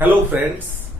Hello friends,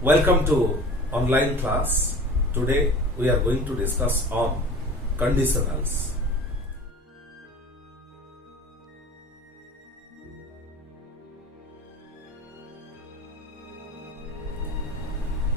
welcome to online class. Today we are going to discuss on conditionals.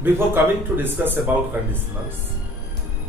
Before coming to discuss about conditionals,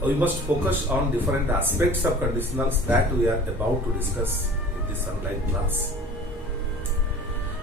we must focus on different aspects of conditionals that we are about to discuss in this online class.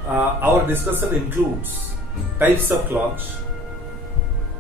Our discussion includes types of clause,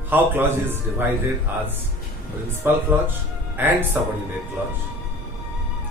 how clause is divided as principal clause and subordinate clause,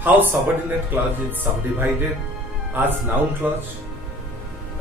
how subordinate clause is subdivided as noun clause,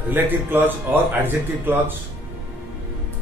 relative clause or adjective clause,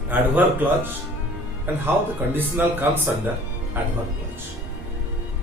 adverb clause, and how the conditional comes under adverb clause.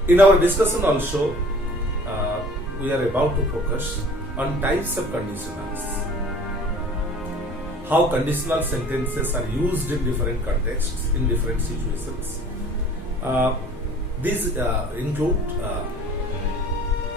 In our discussion also, we are about to focus on types of conditionals, how conditional sentences are used in different contexts, in different situations. These include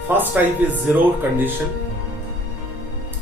first type is zero condition,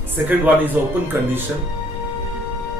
second one is open condition,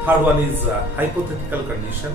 third one is hypothetical condition,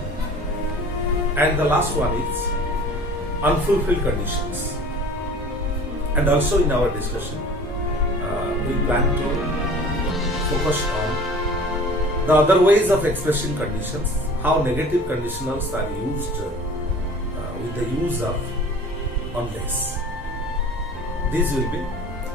and the last one is unfulfilled conditions. And also in our discussion, we plan to focus on the other ways of expressing conditions, how negative conditionals are used with the use of unless. These will be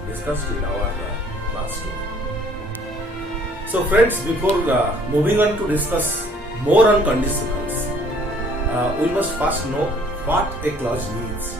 discussed in our class today. So friends, before moving on to discuss more on conditionals, we must first know what a clause is.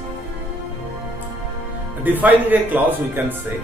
Defining a clause, we can say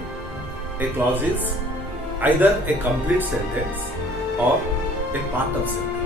a clause is either a complete sentence or a part of sentence.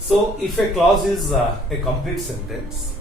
So, if a clause is a complete sentence,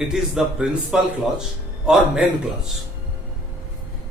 it is the principal clause or main clause.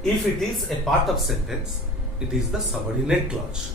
If it is a part of sentence, it is the subordinate clause.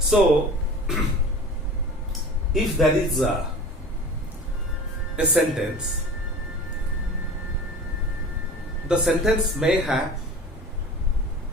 So, if there is a sentence, the sentence may have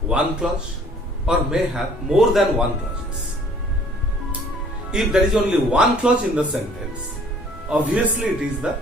one clause or may have more than one clause. If there is only one clause in the sentence, obviously it is the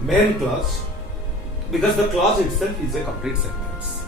main clause because the clause itself is a complete sentence.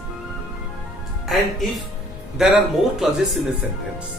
And if there are more clauses in a sentence,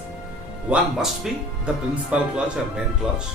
one must be the principal clause or main clause,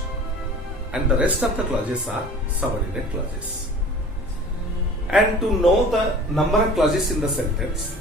and the rest of the clauses are subordinate clauses. And to know the number of clauses in the sentence,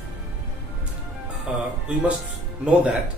we must know that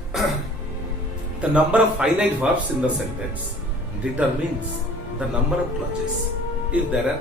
the number of finite verbs in the sentence determines the number of clauses. If there are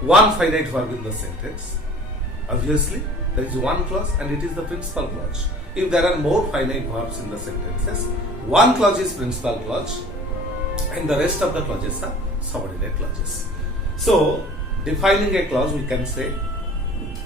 one finite verb in the sentence, obviously there is one clause and it is the principal clause. If there are more finite verbs in the sentences, one clause is principal clause and the rest of the clauses are subordinate clauses. So, defining a clause, we can say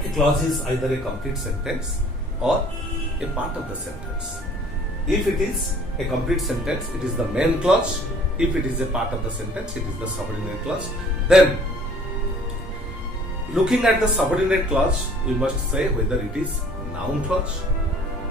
a clause is either a complete sentence or a part of the sentence. If it is a complete sentence, it is the main clause. If it is a part of the sentence, it is the subordinate clause. Then, looking at the subordinate clause, we must say whether it is noun clause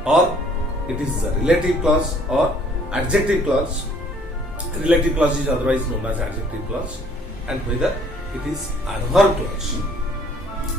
or it is a relative clause or adjective clause. Relative clause is otherwise known as adjective clause, and whether it is adverb clause.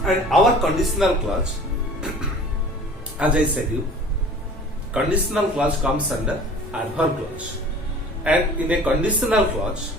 And our conditional clause, as I said you, conditional clause comes under adverb clause. And in a conditional clause,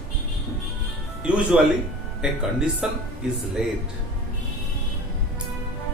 usually a condition is laid.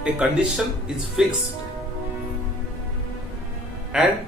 A condition is fixed. And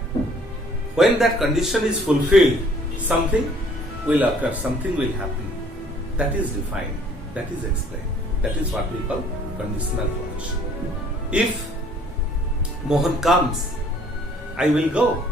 when that condition is fulfilled, something will occur, something will happen. That is defined, that is explained. That is what we call conditional clause. If Mohan comes, I will go.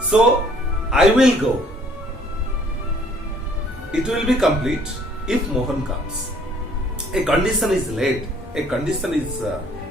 So, I will go it will be complete if Mohan comes. A condition is laid, a condition is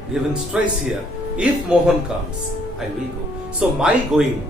given stress here. If Mohan comes, I will go. So my going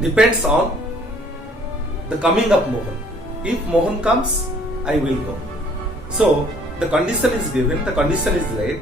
depends on the coming of Mohan. If Mohan comes, I will go. So the condition is given, the condition is laid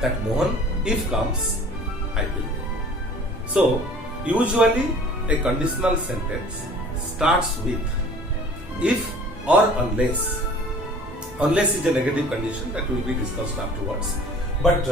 that Mohan, if comes, I will go. So usually a conditional sentence starts with if or unless. Unless is a negative condition that will be discussed afterwards. But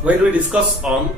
when we discuss on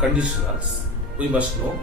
conditionals, we must know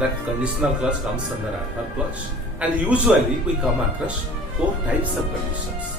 that conditional clause comes under adverb clause, and usually we come across 4 types of conditions,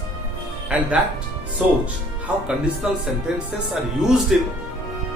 and that shows how conditional sentences are used in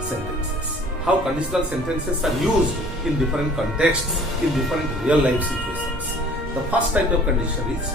sentences, how conditional sentences are used in different contexts, in different real life situations. The first type of condition is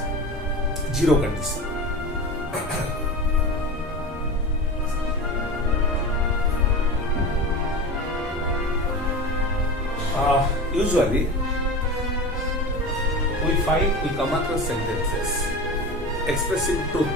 zero condition. Usually we come across sentences expressing truth,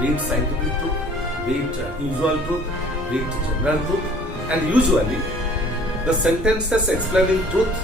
be it scientific truth, be it usual truth, be it general truth, and usually the sentences explaining truth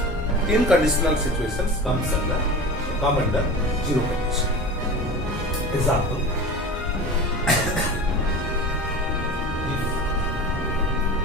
in conditional situations come under zero condition. Example: if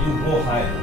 you go higher,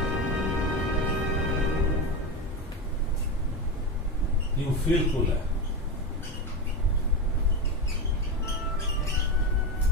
you feel cooler.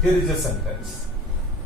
Here is a sentence.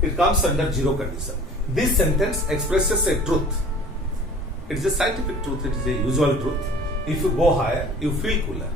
It comes under zero condition. This sentence expresses a truth. It is a scientific truth, it is a usual truth. If you go higher, you feel cooler.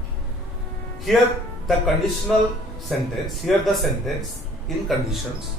Here the conditional sentence, here the sentence in conditions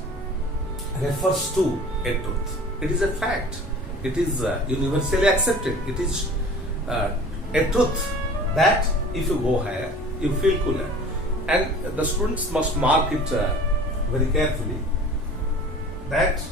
refers to a truth. It is a fact. It is universally accepted. It is a truth that if you go higher, you feel cooler. And the students must mark it very carefully that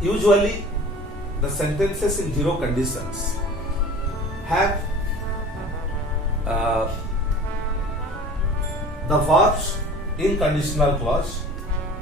usually the sentences in zero conditions have the verbs in conditional clause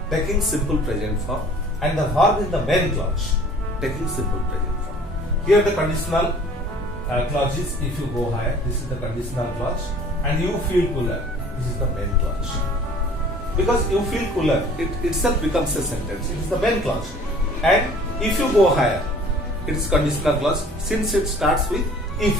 taking simple present form and the verb in the main clause taking simple present form. Here the conditional clause is if you go higher, this is the conditional clause, and you feel cooler, this is the main clause. Because you feel cooler, it itself becomes a sentence, it is the main clause. And if you go higher, it is conditional clause since it starts with if.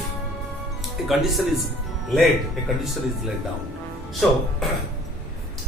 A condition is laid, a condition is laid down. So,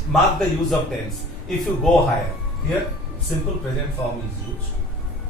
mark the use of tense. If you go higher, here simple present form is used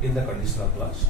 in the conditional clause.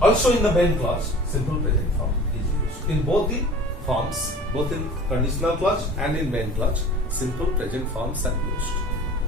Also in the main clause, simple present form is used. In both the forms, both in conditional clause and in main clause, simple present forms are used.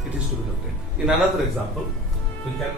It is to be noted. In another example, we can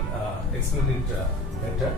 explain it better.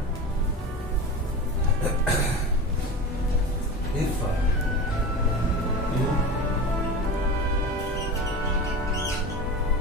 If you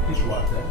heat water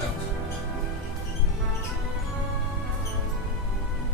and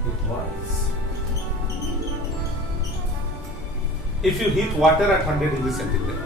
it boils. If you heat water at 100 degrees centigrade,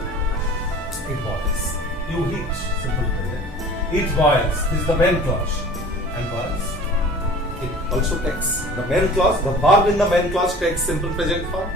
it boils. You heat, simple present. It boils. This is the main clause. And boils. It also takes the main clause. The verb in the main clause takes simple present form,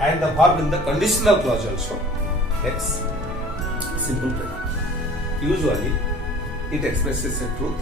and the verb in the conditional clause also takes simple present. Usually, it expresses a truth,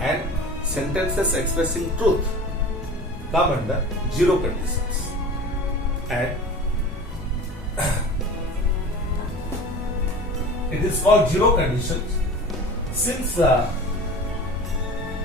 and sentences expressing truth come under zero conditions. And it is called zero conditions since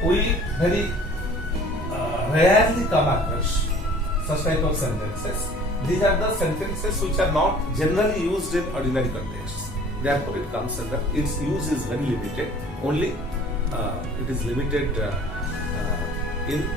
we very rarely come across such type of sentences. These are the sentences which are not generally used in ordinary contexts. Therefore, it comes under, its use is very limited. Only it is limited in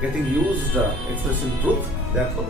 getting used expressing truth. Therefore,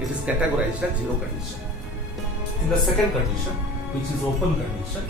it is categorized as zero condition. In the second condition, which is open condition,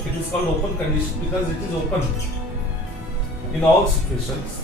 it is called open condition because it is open in all situations.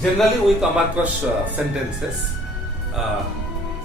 Generally, we come across sentences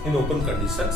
in open conditions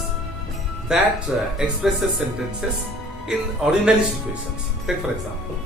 that expresses sentences in ordinary situations. Take for example,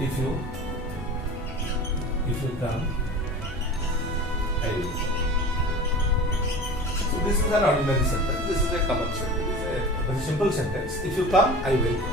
if you come, I will. So this is an ordinary sentence. This is a common sentence. This is a very simple sentence. If you come, I will go.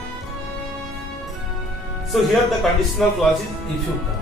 So here the conditional clause is if you come.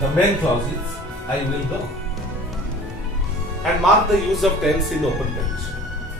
The main clause is I will go. And mark the use of tense in open condition.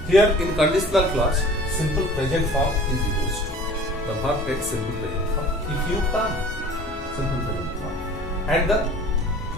Here in conditional clause, simple present form is used. The verb takes simple present form. If you come, simple present form. And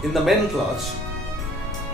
in the main clause,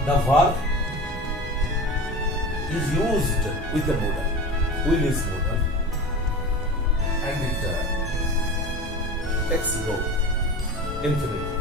the verb is used with the modal. Will is modal. And it takes go. Infinitive.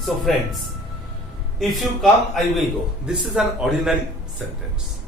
So friends, if you come, I will go. This is an ordinary sentence.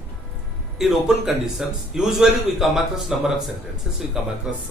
In open conditions, usually we come across number of sentences. We come across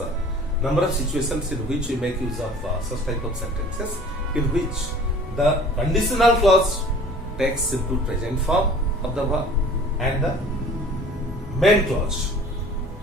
number of situations in which we make use of such type of sentences, in which the conditional clause takes simple present form of the verb, and the main clause,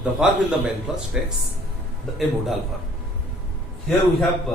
the verb in the main clause takes a modal verb. Here we have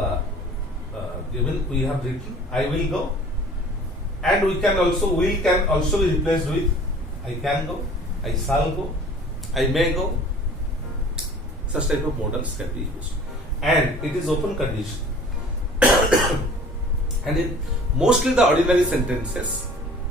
written I will go, and will can also be replaced with I can go, I shall go, I may go. Such type of modals can be used, and it is open condition. And in mostly the ordinary sentences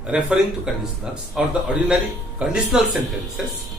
referring to conditionals or the ordinary conditional sentences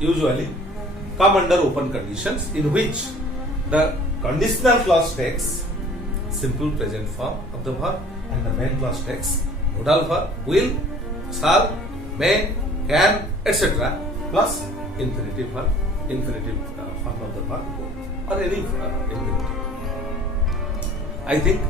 usually come under open conditions, in which the conditional clause takes simple present form of the verb, and the main clause takes modal verb, will, shall, may, can, etc. plus infinitive verb, form of the verb, or any infinitive. I think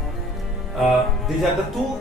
these are the two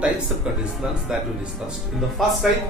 types of conditionals that we discussed. In the first type,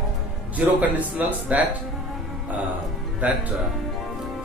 zero conditionals that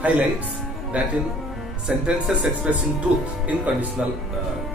highlights that in sentences expressing truth in conditional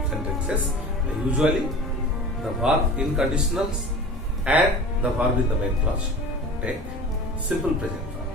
sentences, usually the verb in conditionals and the verb in the main clause take simple present form.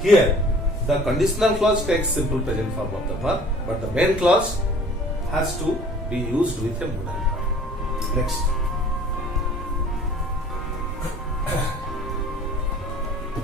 Here, the conditional clause takes simple present form of the verb, but the main clause has to be used with a modal verb. Next.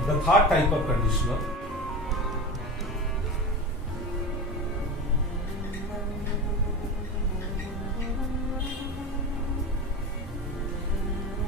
The third type of conditional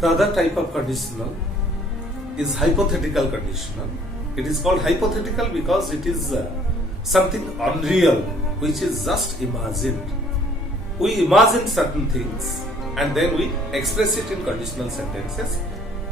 The other type of conditional is hypothetical conditional. It is called hypothetical because it is something unreal, which is just imagined. We imagine certain things and then we express it in conditional sentences,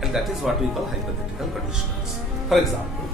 and that is what we call hypothetical conditionals. For example,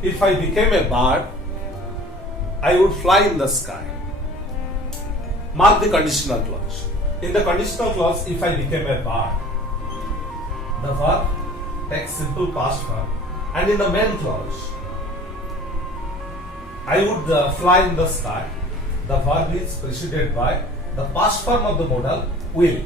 if I became a bird, I would fly in the sky. Mark the conditional clause. In the conditional clause, if I became a bird, the verb takes simple past form, and in the main clause, I would fly in the sky. The verb is preceded by the past form of the modal will.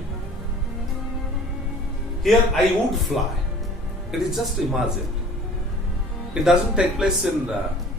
Here, I would fly. It is just imagined. It doesn't take place in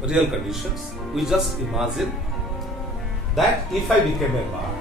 real conditions. We just imagine that if I became a bird,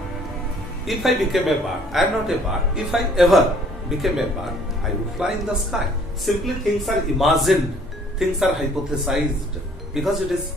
I am not a bird. If I ever became a bird, I would fly in the sky. Simply things are imagined, things are hypothesized, because it is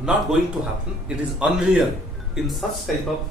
not going to happen. It is unreal. In such type of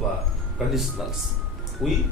conditionals, we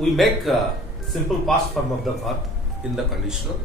make a simple past form of the verb in the conditional,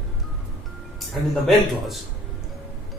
and in the main clause,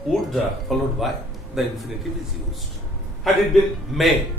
would followed by the infinitive is used. Had it been may,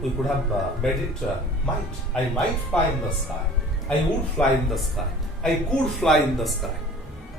we could have made it might. I might fly in the sky. I would fly in the sky. I could fly in the sky.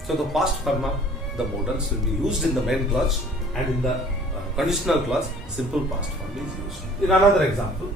So the past form of the modals will be used in the main clause, and in the conditional clause, simple past form is used. In another example,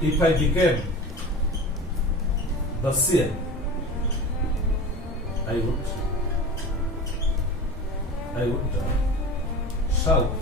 if I became the CM, I would solve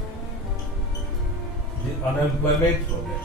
the unemployment problem.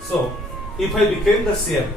So, if I became the CM,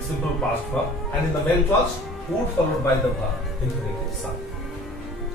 simple past form, and in the main clause, would followed by the verb, infinitive sum.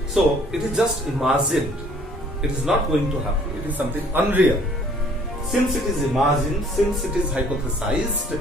So, it is just imagined. It is not going to happen. It is something unreal. Since it is imagined, since it is hypothesized,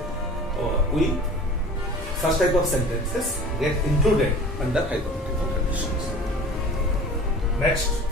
such type of sentences get included under hypothetical conditions. Next.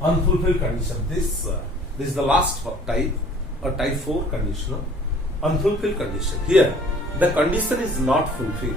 Unfulfilled condition. This is the last type, or type 4 conditional. Unfulfilled condition. Here, the condition is not fulfilled.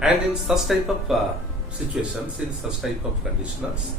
And in such type of situations, in such type of conditionals,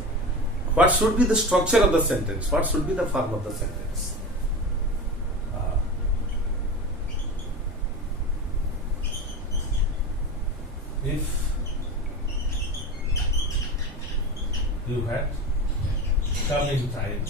what should be the structure of the sentence? What should be the form of the sentence? If you had come in time,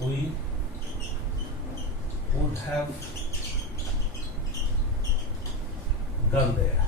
we would have gone there.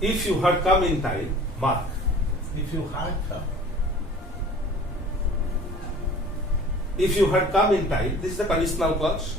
If you had come in time, mark. If you had come. If you had come in time, this is the conditional clause.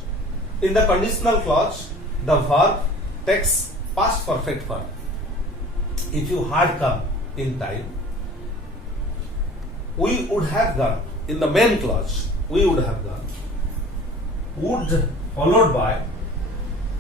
In the conditional clause, the verb takes past perfect form. If you had come in time, we would have gone. In the main clause, we would have gone. Would followed by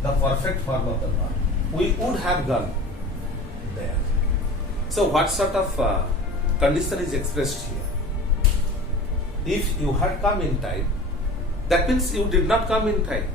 the perfect form of the verb. We would have gone there. So what sort of condition is expressed here? If you had come in time, that means you did not come in time.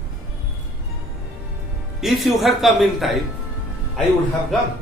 If you had come in time, I would have gone.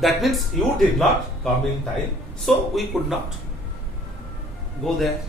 That means you did not come in time, so we could not go there.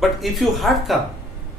But if you had come,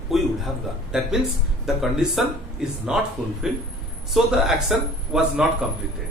we would have gone. That means the condition is not fulfilled, so the action was not completed.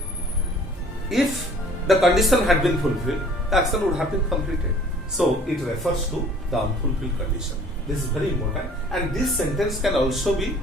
If the condition had been fulfilled, the action would have been completed. So it refers to the unfulfilled condition. This is very important, and this sentence can also be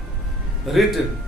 written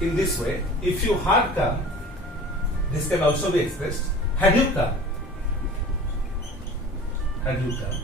in this way. If you had come, this can also be expressed, had you come. Had you come.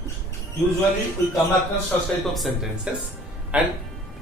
Usually we come across such type of sentences, and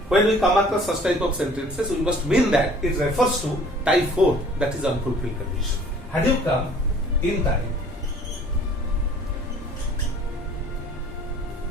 when we come across such type of sentences, we must mean that it refers to type 4, that is unfulfilled condition. Had you come in time,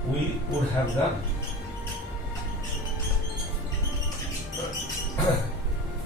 we would have done.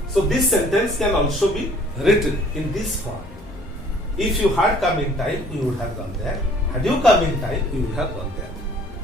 So this sentence can also be written in this form. If you had come in time, we would have gone there. Had you come in time, we would have gone there.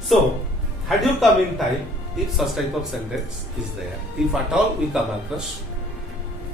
So, had you come in time, if such type of sentence is there, if at all we come across,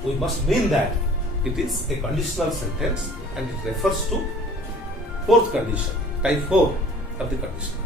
we must mean that it is a conditional sentence and it refers to fourth condition, type 4 of the condition.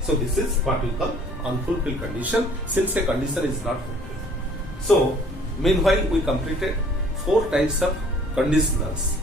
So this is what we call unfulfilled condition, since a condition is not fulfilled. So, meanwhile, we completed 4 types of conditionals,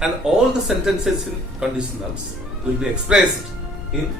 and all the sentences in conditionals will be expressed in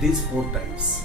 these 4 types.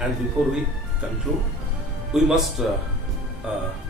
And before we conclude, we must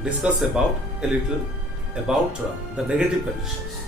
discuss about a little about the negative conditions.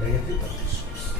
Negative conditions.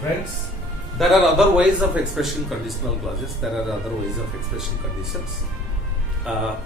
Friends, there are other ways of expressing conditional clauses. There are other ways of expressing conditions.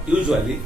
Usually,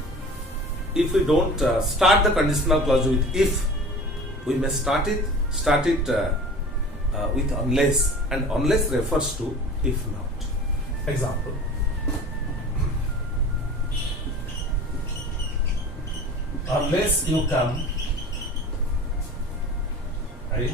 if we don't start the conditional clause with if, we may start it with unless, and unless refers to if not. Example. Unless you come, I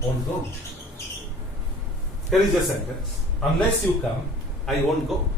won't go. Here is a sentence. Unless you come, I won't go.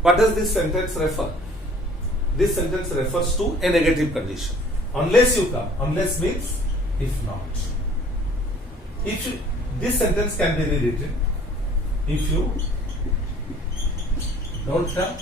What does this sentence refer? This sentence refers to a negative condition. Unless you come. Unless means if not. This sentence can be rewritten. If you don't come,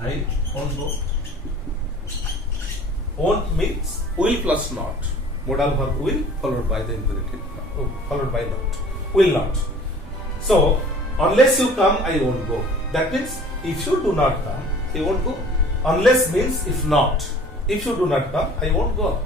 I won't go. Won't means will plus not. Modal verb will followed by the imperative, followed by not. Will not. So, unless you come, I won't go. That means if you do not come, I won't go. Unless means if not. If you do not come, I won't go.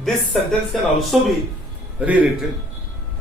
This sentence can also be rewritten.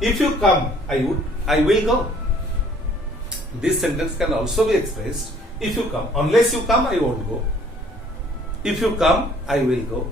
If you come, I will go. This sentence can also be expressed. If you come, unless you come, I won't go. If you come, I will go.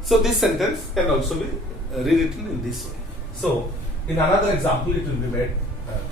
So this sentence can also be rewritten in this way. So in another example, it will be made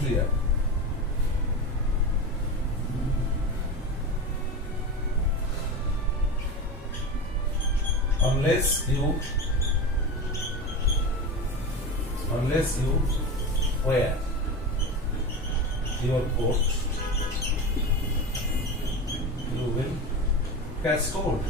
clear. Unless you wear your coat, you will catch cold.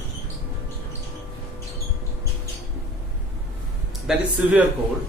That is severe cold.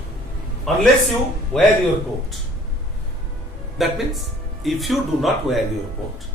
Unless you wear your coat. That means if you do not wear your coat,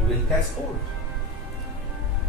you will catch cold.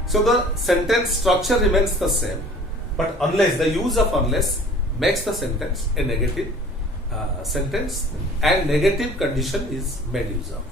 So the sentence structure remains the same, but unless, the use of unless makes the sentence a negative sentence, and negative condition is made use of.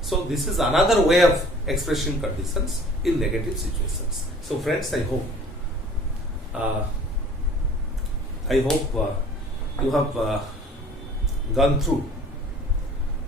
So this is another way of expressing conditions in negative situations. So friends, I hope you have gone through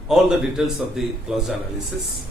all the details of the clause analysis,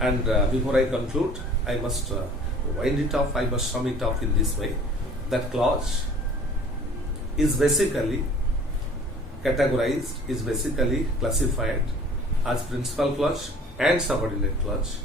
and before I conclude, I must wind it off, I must sum it up in this way, that clause is basically categorized, is basically classified as principal clause and subordinate clause.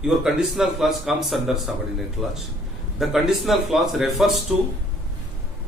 Your conditional clause comes under subordinate clause. The conditional clause refers to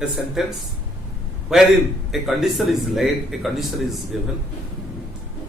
a sentence wherein a condition is laid, a condition is given,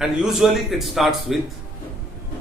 and usually it starts with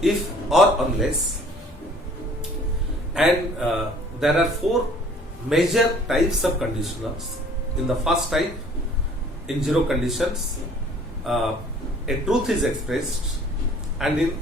if or unless. And there are four major types of conditionals. In the first type, in zero conditions, a truth is expressed, and in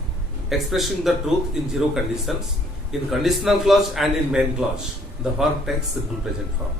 expressing the truth in zero conditions, in conditional clause and in main clause, the verb takes simple present form.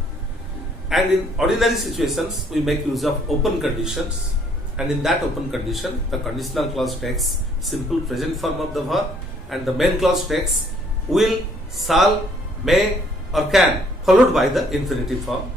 And in ordinary situations, we make use of open conditions, and in that open condition, the conditional clause takes simple present form of the verb, and the main clause takes will, shall, may or can, followed by the infinitive form.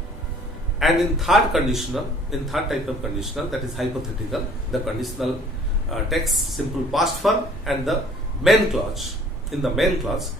And in third type of conditional, that is hypothetical, the conditional takes simple past form, and the main clause, in the main clause,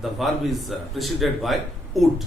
the verb is preceded by would.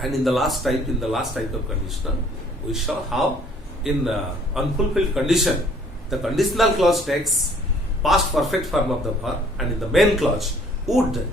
And in the last type of conditional, we saw how in unfulfilled condition, the conditional clause takes past perfect form of the verb, and in the main clause, would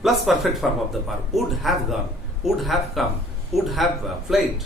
plus perfect form of the verb, would have gone, would have come, would have played.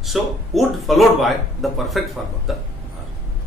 So would followed by the perfect form of the verb.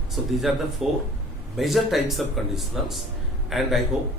So these are the four major types of conditionals, and I hope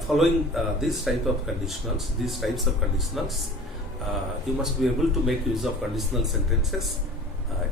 following these types of conditionals, you must be able to make use of conditional sentences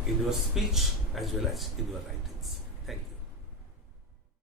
in your speech as well as in your writing.